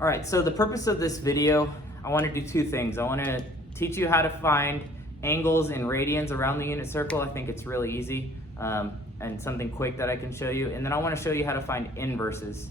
All right, so the purpose of this video, I want to do two things. I want to teach you how to find angles and radians around the unit circle. I think it's really easy and something quick that I can show you. And then I want to show you how to find inverses.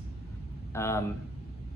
And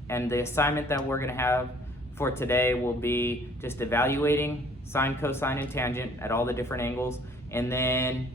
the assignment that we're going to have for today will be just evaluating sine, cosine, and tangent at all the different angles, and then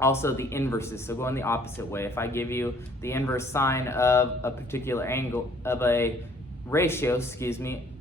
also the inverses, so going the opposite way. If I give you the inverse sine of a particular angle, of a ratio,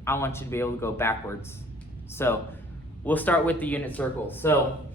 I want you to be able to go backwards. So we'll start with the unit circle. So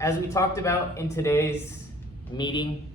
as we talked about in today's meeting,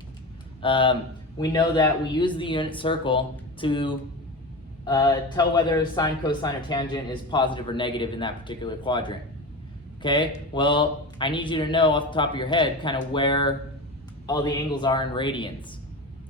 we know that we use the unit circle to tell whether sine, cosine, or tangent is positive or negative in that particular quadrant. Okay, well, I need you to know off the top of your head kind of where all the angles are in radians.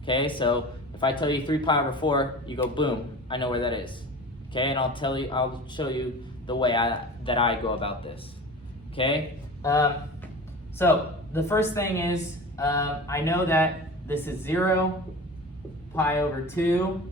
Okay, so if I tell you 3 pi over 4, you go boom, I know where that is. Okay, and I'll show you the way that I go about this. Okay, so the first thing is I know that this is 0, pi over 2,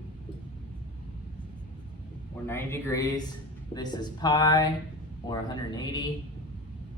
or 90 degrees. This is pi, or 180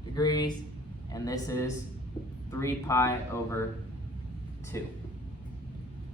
degrees. And this is 3 pi over 2,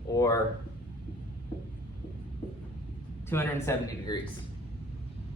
or 270 degrees.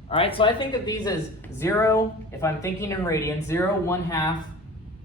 All right, so I think of these as 0, if I'm thinking in radians, 0, 1/2,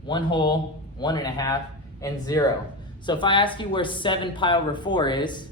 1 whole, 1 1/2, and 0. So if I ask you where 7 pi over 4 is,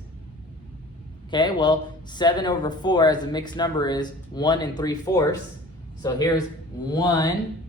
okay, well, 7 over 4 as a mixed number is 1 3/4. So here's 1,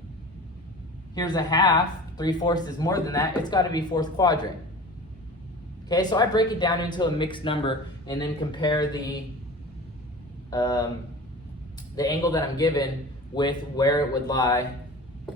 here's a half, 3/4 is more than that. It's got to be fourth quadrant. Okay, so I break it down into a mixed number and then compare the angle that I'm given with where it would lie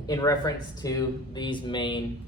in reference to these main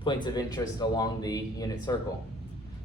points of interest along the unit circle.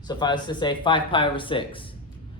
So if I was to say 5 pi over 6,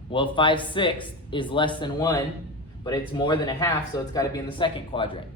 well, 5/6 is less than 1, but it's more than a half, so it's got to be in the second quadrant.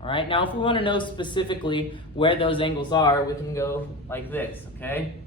All right, now if we want to know specifically where those angles are, we can go like this, okay?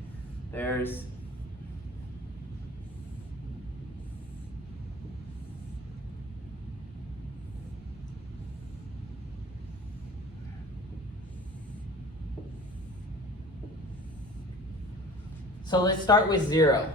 So let's start with 0.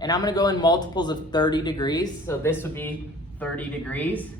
And I'm going to go in multiples of 30 degrees. So this would be 30 degrees.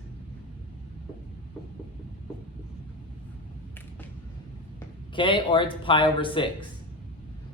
Okay, or it's pi over 6.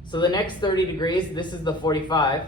So the next 30 degrees, this is the 45,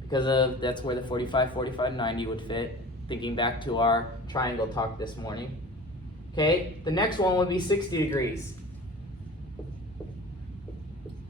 because that's where the 45, 45, 90 would fit, thinking back to our triangle talk this morning. Okay, the next one would be 60 degrees.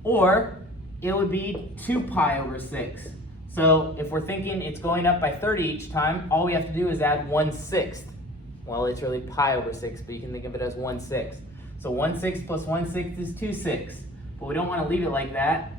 Or it would be 2 pi over 6. So if we're thinking it's going up by 30 each time, all we have to do is add 1/6. Well, it's really pi over 6, but you can think of it as 1/6. So 1/6 plus 1/6 is 2/6. But we don't want to leave it like that.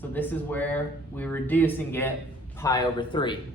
So this is where we reduce and get pi over 3.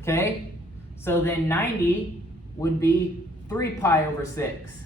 Okay? So then 90 would be 3 pi over 6.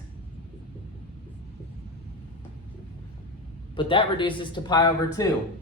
But that reduces to pi over 2.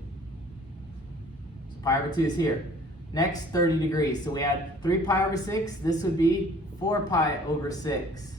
So pi over 2 is here. Next, 30 degrees. So we add 3 pi over 6. This would be 4 pi over 6.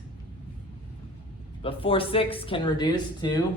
But 4/6 can reduce to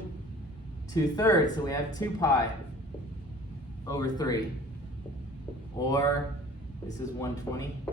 2/3. So we have 2 pi over 3. Or this is 120.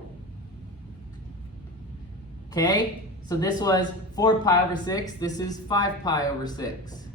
Okay, so this was 4 pi over 6. This is 5 pi over 6.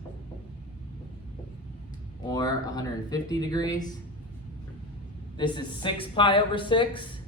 Or 150 degrees. This is 6 pi over 6.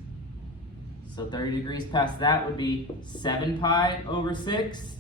So 30 degrees past that would be 7 pi over 6.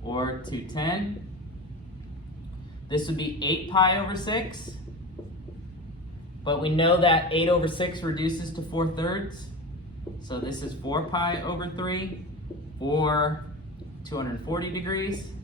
Or 210. This would be 8 pi over 6. But we know that 8 over 6 reduces to 4/3. So this is 4 pi over 3. Or 240 degrees.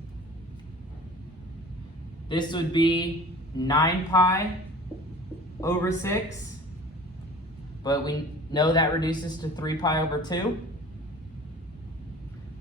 This would be 9 pi over 6, but we know that reduces to 3 pi over 2.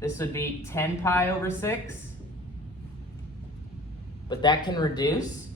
This would be 10 pi over 6, but that can reduce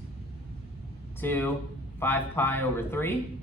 to 5 pi over 3,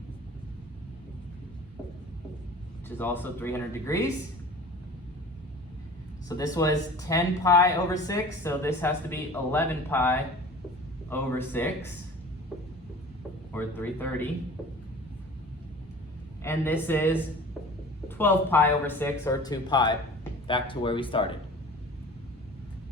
which is also 300 degrees. So this was 10 pi over 6, so this has to be 11 pi over 6, or 330. And this is 12 pi over 6, or 2 pi, back to where we started.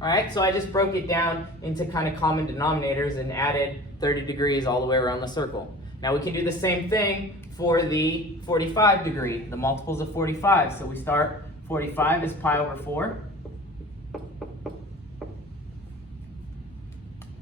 All right, so I just broke it down into kind of common denominators and added 30 degrees all the way around the circle. Now we can do the same thing for the 45 degree, the multiples of 45. So we start 45 is pi over 4.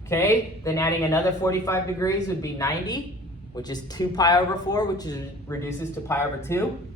Okay, then adding another 45 degrees would be 90, which is 2 pi over 4, which reduces to pi over 2.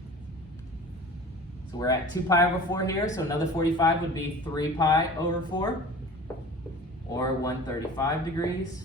So we're at 2 pi over 4 here, so another 45 would be 3 pi over 4, or 135 degrees.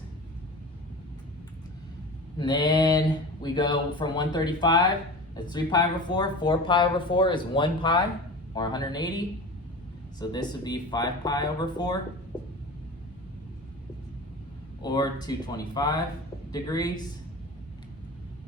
And then we go from 135, that's 3 pi over 4. 4 pi over 4 is 1 pi, or 180. So this would be 5 pi over 4, or 225 degrees.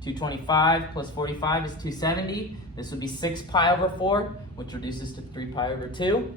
225 plus 45 is 270. This would be 6 pi over 4, which reduces to 3 pi over 2.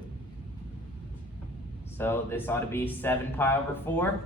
So this ought to be 7 pi over 4,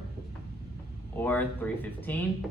or 315.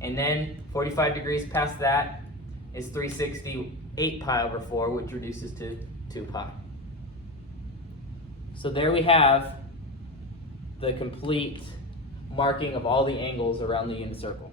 And then 45 degrees past that is 360, 8 pi over 4, which reduces to 2 pi. So there we have the complete marking of all the angles around the unit circle.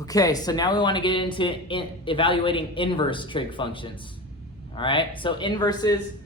Okay, so now we want to get into evaluating inverse trig functions. All right, so inverses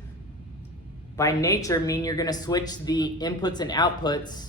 by nature mean you're going to switch the inputs and outputs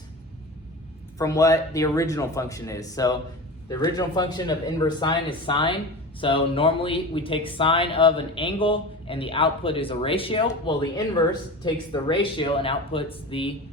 from what the original function is. So the original function of inverse sine is sine. So normally we take sine of an angle and the output is a ratio. Well, the inverse takes the ratio and outputs the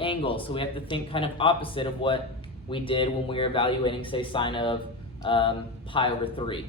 angle. So we have to think kind of opposite of what we did when we were evaluating, say, sine of pi over 3.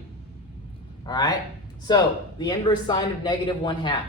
All right, so the inverse sine of negative 1/2.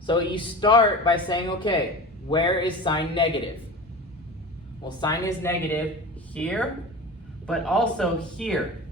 So you start by saying, okay, where is sine negative? Well, sine is negative here, but also here.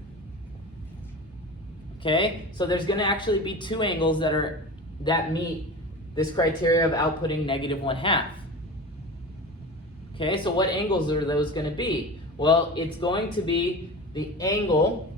Okay, so there's going to actually be two angles that meet this criteria of outputting negative 1/2. Okay, so what angles are those going to be? Well, it's going to be the angle,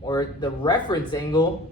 or the reference angle,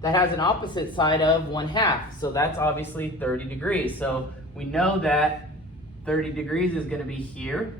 that has an opposite side of 1/2. So that's obviously 30 degrees. So we know that 30 degrees is going to be here,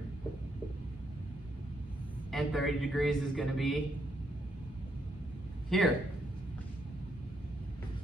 and 30 degrees is going to be here.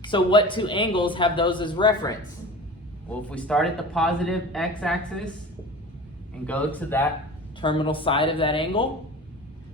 So what two angles have those as reference? Well, if we start at the positive x-axis and go to that terminal side of that angle,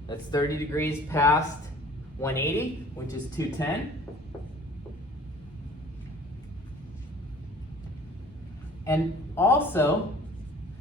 that's 30 degrees past 180, which is 210. And also,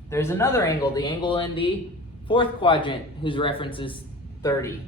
there's another angle, the angle in the fourth quadrant, whose reference is 30.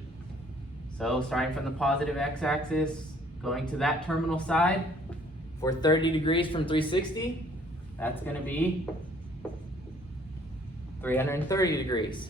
So starting from the positive x-axis, going to that terminal side, for 30 degrees from 360, that's going to be 330 degrees.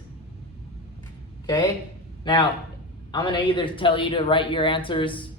Okay, now I'm going to either tell you to write your answers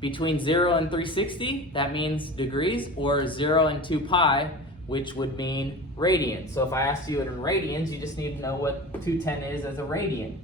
between 0 and 360, that means degrees, or 0 and 2 pi, which would mean radians. So if I asked you it in radians, you just need to know what 210 is as a radian.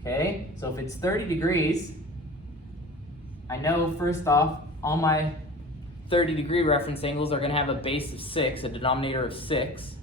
Okay, so if it's 30 degrees, I know first off, all my 30 degree reference angles are going to have a base of 6, a denominator of 6.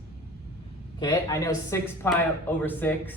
Okay, I know 6 pi over 6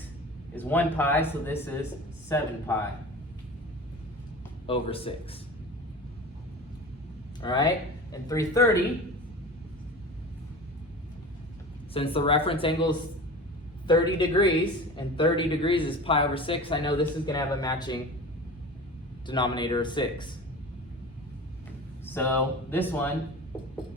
is 1 pi, so this is 7 pi over 6. All right, and 330, since the reference angle is 30 degrees, and 30 degrees is pi over 6, I know this is going to have a matching denominator of 6. So this one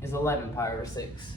is 11 pi over 6.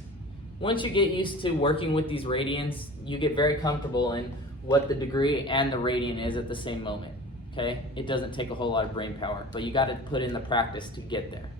Once you get used to working with these radians, you get very comfortable in what the degree and the radian is at the same moment. Okay? It doesn't take a whole lot of brain power, but you got to put in the practice to get there.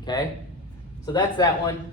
Okay? So that's that one.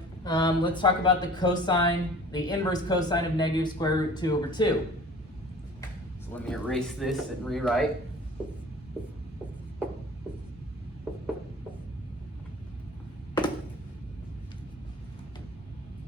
Let's talk about the cosine, the inverse cosine of negative square root 2 over 2. So let me erase this and rewrite.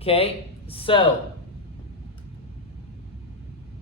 Okay, so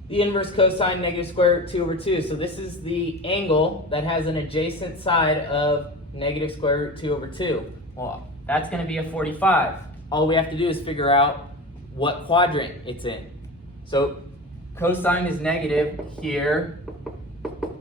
the inverse cosine negative square root 2 over 2. So this is the angle that has an adjacent side of negative square root 2 over 2. Well, that's going to be a 45. All we have to do is figure out what quadrant it's in. So cosine is negative here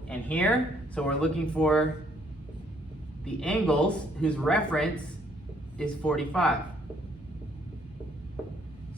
and here. So we're looking for the angles whose reference is 45.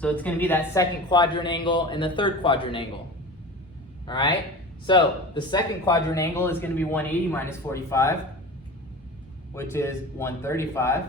So it's going to be that second quadrant angle and the third quadrant angle. All right? So the second quadrant angle is going to be 180 minus 45, which is 135,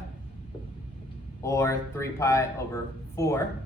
or 3 pi over 4.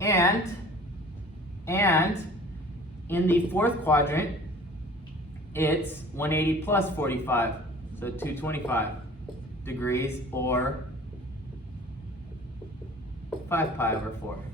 And in the fourth quadrant, it's 180 plus 45, so 225 degrees, or 5 pi over 4.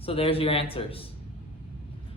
So there's your answers.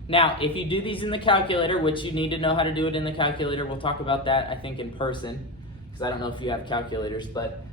Now, if you do these in the calculator, which you need to know how to do it in the calculator, we'll talk about that, I think, in person, because I don't know if you have calculators, but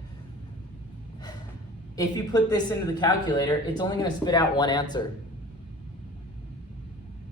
if you put this into the calculator, it's only going to spit out one answer.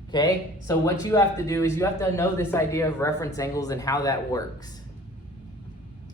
Okay? So what you have to do is you have to know this idea of reference angles and how that works.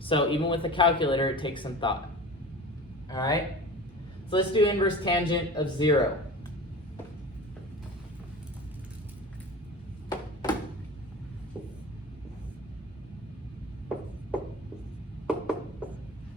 So even with the calculator, it takes some thought. All right? So let's do inverse tangent of 0.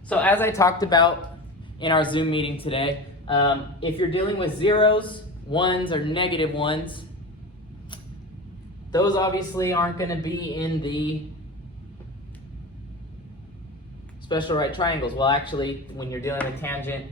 So as I talked about in our Zoom meeting today, if you're dealing with zeros, ones, or negative ones, those obviously aren't going to be in the special right triangles. Well, actually, when you're dealing with tangent,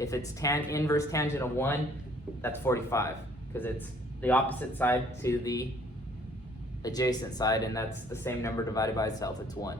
if it's inverse tangent of 1, that's 45, because it's the opposite side to the adjacent side, and that's the same number divided by itself. It's 1.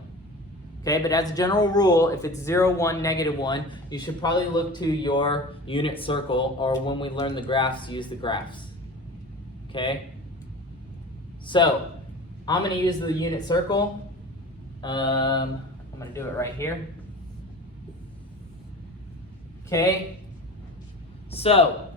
Okay, but as a general rule, if it's 0, 1, negative 1, you should probably look to your unit circle, or when we learn the graphs, use the graphs. Okay? So, I'm going to use the unit circle. I'm going to do it right here. Okay? So,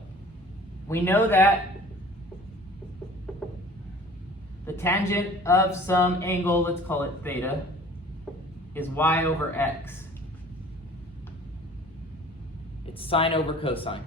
we know that the tangent of some angle, let's call it theta, is y over x. It's sine over cosine.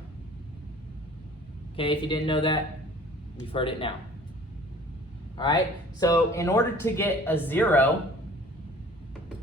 Okay, if you didn't know that, you've heard it now. All right, so in order to get a 0,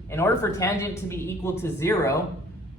in order for tangent to be equal to 0,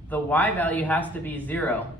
the y value has to be 0.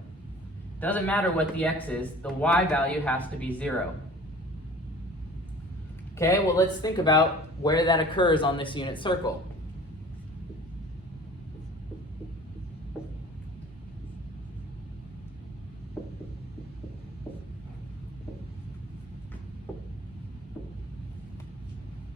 Doesn't matter what the x is, the y value has to be 0. Okay, well, let's think about where that occurs on this unit circle.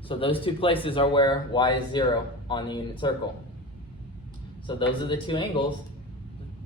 So those two places are where y is 0 on the unit circle. So those are the two angles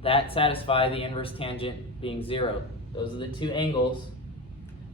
that satisfy the inverse tangent being 0. Those are the two angles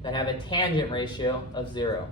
that have a tangent ratio of 0.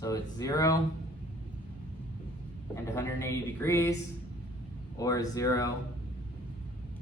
So it's 0 and 180 degrees, or 0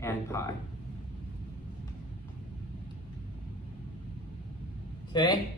and pi. Okay?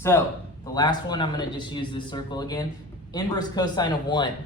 So, the last one, I'm going to just use this circle again. Inverse cosine of 1.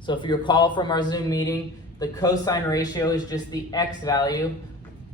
So if you recall from our Zoom meeting, the cosine ratio is just the x value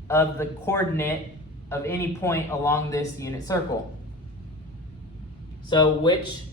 of the coordinate of any point along this unit circle. So which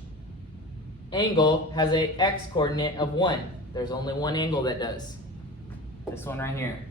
angle has a x coordinate of 1? There's only one angle that does. This one right here.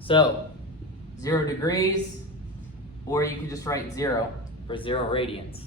So 0 degrees, or you could just write 0 for 0 radians.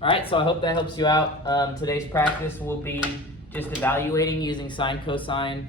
All right, so I hope that helps you out. Today's practice will be just evaluating using sine, cosine,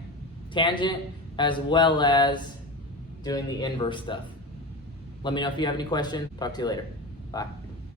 tangent, as well as doing the inverse stuff. Let me know if you have any questions. Talk to you later. Bye.